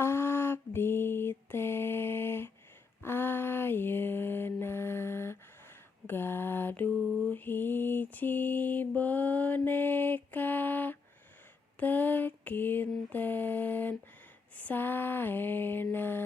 Abdi teh ayeuna gaduh hiji boneka teu kinten saena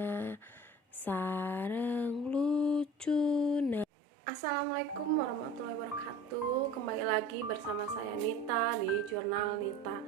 sareng lucuna. Assalamualaikum warahmatullahi wabarakatuh. Kembali lagi bersama saya Nita di Jurnal Nita.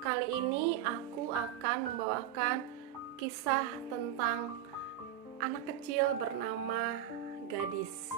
Kali ini aku akan membawakan kisah tentang anak kecil bernama Gadis.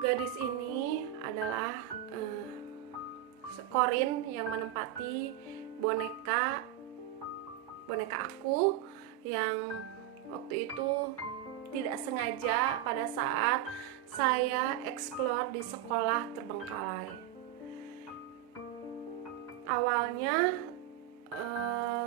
Gadis ini adalah Korin yang menempati boneka aku yang waktu itu tidak sengaja pada saat saya explore di sekolah terbengkalai. Awalnya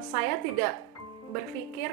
saya tidak berpikir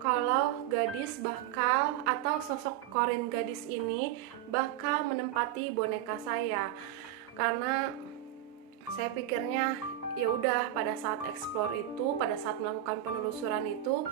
kalau Gadis bakal atau sosok Korin Gadis ini bakal menempati boneka saya, karena saya pikirnya ya udah, pada saat explore itu, pada saat melakukan penelusuran itu,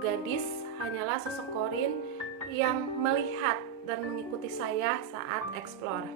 Gadis hanyalah sosok Korin yang melihat dan mengikuti saya saat explore.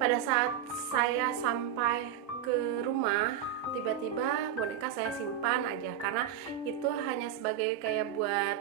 Pada saat saya sampai ke rumah, tiba-tiba boneka saya simpan aja, karena itu hanya sebagai kayak buat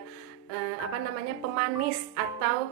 pemanis, atau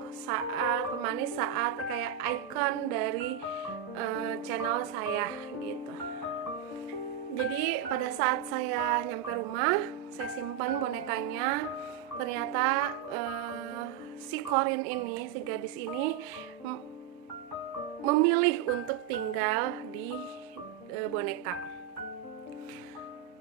pemanis saat kayak icon dari channel saya gitu. Jadi pada saat saya nyampe rumah, saya simpan bonekanya. Ternyata si Korin ini, si Gadis ini memilih untuk tinggal di boneka.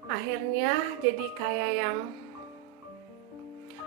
Akhirnya jadi kayak yang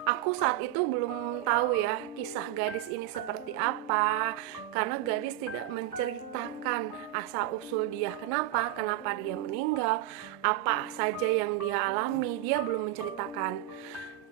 aku saat itu belum tahu ya kisah Gadis ini seperti apa, karena Gadis tidak menceritakan asal usul dia, kenapa dia meninggal, apa saja yang dia alami, dia belum menceritakan.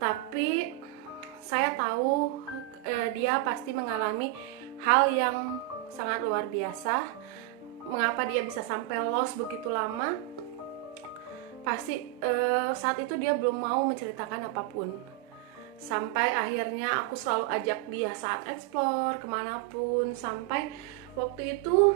Tapi saya tahu dia pasti mengalami hal yang sangat luar biasa. Mengapa dia bisa sampai lost begitu lama? Pasti saat itu dia belum mau menceritakan apapun. Sampai akhirnya aku selalu ajak dia saat explore kemanapun. Sampai waktu itu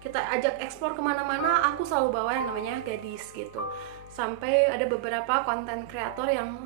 kita ajak explore kemana-mana, aku selalu bawa yang namanya Gadis gitu. Sampai ada beberapa konten kreator yang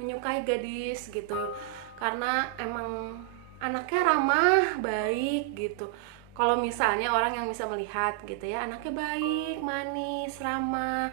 menyukai Gadis gitu, karena emang anaknya ramah, baik gitu. Kalau misalnya orang yang bisa melihat gitu ya, anaknya baik, manis, ramah,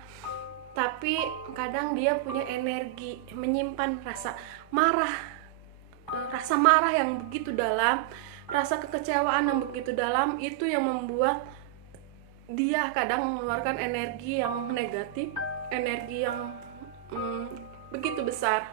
tapi kadang dia punya energi, menyimpan rasa marah yang begitu dalam, rasa kekecewaan yang begitu dalam. Itu yang membuat dia kadang mengeluarkan energi yang negatif, energi yang begitu besar.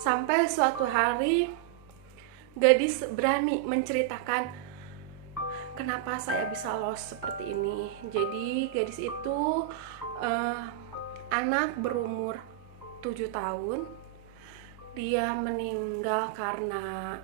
Sampai suatu hari Gadis berani menceritakan kenapa saya bisa lost seperti ini. Jadi Gadis itu anak berumur 7 tahun. Dia meninggal karena,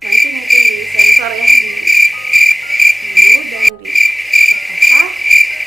nanti mungkin di sensor ya, dibunuh dan diperkosa,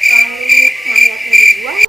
lalu mayatnya dibuang,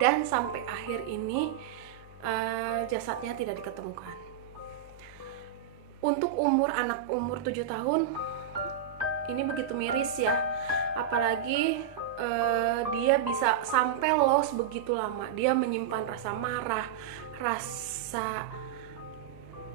dan sampai akhir ini jasadnya tidak diketemukan. Untuk anak umur 7 tahun ini begitu miris ya, apalagi dia bisa sampai lost begitu lama. Dia menyimpan rasa marah, rasa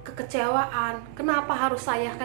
kekecewaan, kenapa harus saya.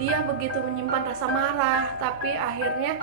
Dia begitu menyimpan rasa marah, tapi akhirnya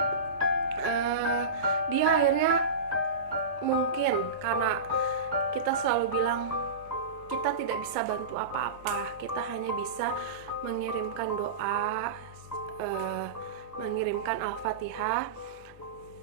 dia mungkin karena kita selalu bilang kita tidak bisa bantu apa-apa, kita hanya bisa mengirimkan doa, mengirimkan Al-Fatihah.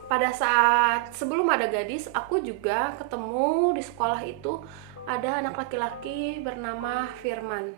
Pada saat sebelum ada Gadis, aku juga ketemu di sekolah itu ada anak laki-laki bernama Firman.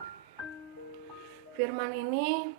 Firman ini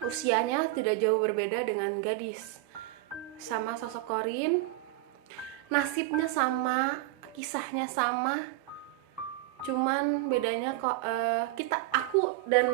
usianya tidak jauh berbeda dengan Gadis, sama sosok Korin, nasibnya sama, kisahnya sama. Cuman bedanya aku dan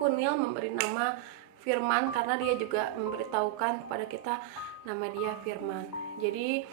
Kunil memberi nama Firman karena dia juga memberitahukan kepada kita nama dia Firman. Jadi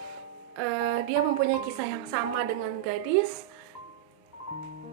dia mempunyai kisah yang sama dengan gadis,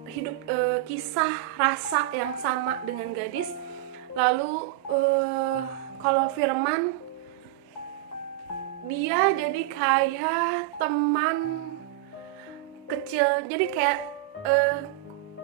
hidup kisah rasa yang sama dengan gadis. Lalu kalau Firman, dia jadi kayak teman kecil, jadi kayak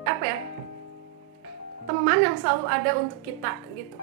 apa ya, teman yang selalu ada untuk kita gitu.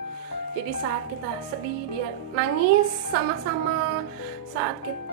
Jadi saat kita sedih dia nangis sama-sama,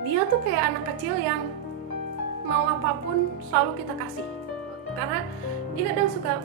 dia tuh kayak anak kecil yang mau apapun selalu kita kasih. Karena dia kadang suka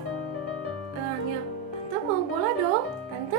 ya, tante mau bola dong, tante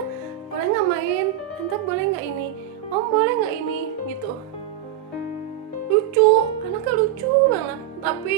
boleh nggak main, tante boleh nggak ini, om boleh nggak ini gitu. Lucu, anaknya lucu banget, tapi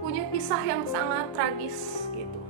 punya kisah yang sangat tragis gitu.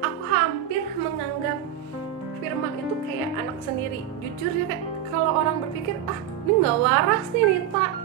Aku hampir menganggap Firman itu kayak anak sendiri. Jujur ya, kayak kalau orang berpikir ini nggak waras nih Nita,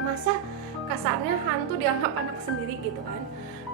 masa kasarnya hantu dianggap anak sendiri gitu kan.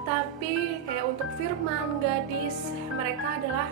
Tapi kayak untuk Firman, gadis, mereka adalah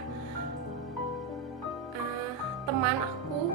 teman aku,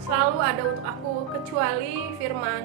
selalu ada untuk aku. Kecuali Firman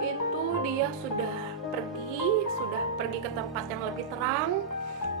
itu dia sudah pergi ke tempat yang lebih terang,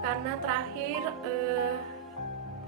karena terakhir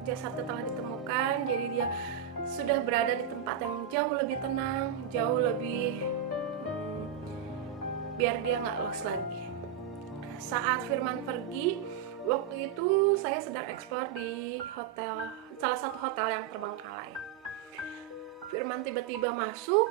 jasadnya telah ditemukan. Jadi dia sudah berada di tempat yang jauh lebih tenang, jauh lebih biar dia nggak lost lagi. Saat Firman pergi, waktu itu saya sedang explore di salah satu hotel yang terbengkalai. Firman tiba-tiba masuk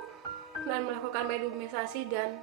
dan melakukan mediumisasi dan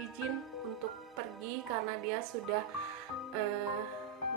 izin untuk pergi karena dia sudah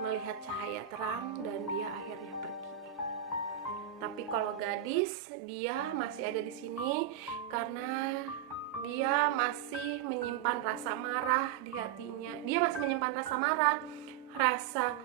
melihat cahaya terang dan dia akhirnya pergi. Tapi kalau gadis, dia masih ada di sini karena dia masih menyimpan rasa marah di hatinya. Dia masih menyimpan rasa marah, rasa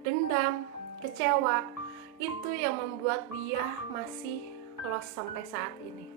dendam, kecewa. Itu yang membuat dia masih lost sampai saat ini.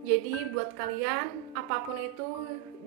Jadi buat kalian, apapun itu,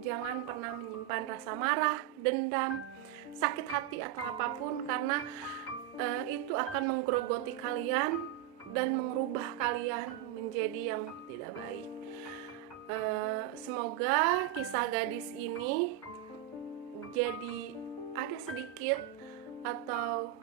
jangan pernah menyimpan rasa marah, dendam, sakit hati atau apapun, karena itu akan menggerogoti kalian dan mengubah kalian menjadi yang tidak baik. Semoga kisah gadis ini jadi ada sedikit atau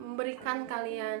memberikan kalian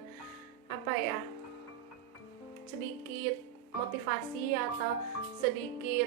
sedikit motivasi atau sedikit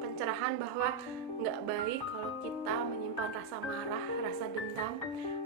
pencerahan bahwa nggak baik kalau kita menyimpan rasa marah, rasa dendam,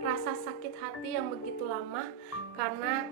rasa sakit hati yang begitu lama, karena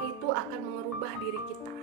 itu akan mengubah diri kita.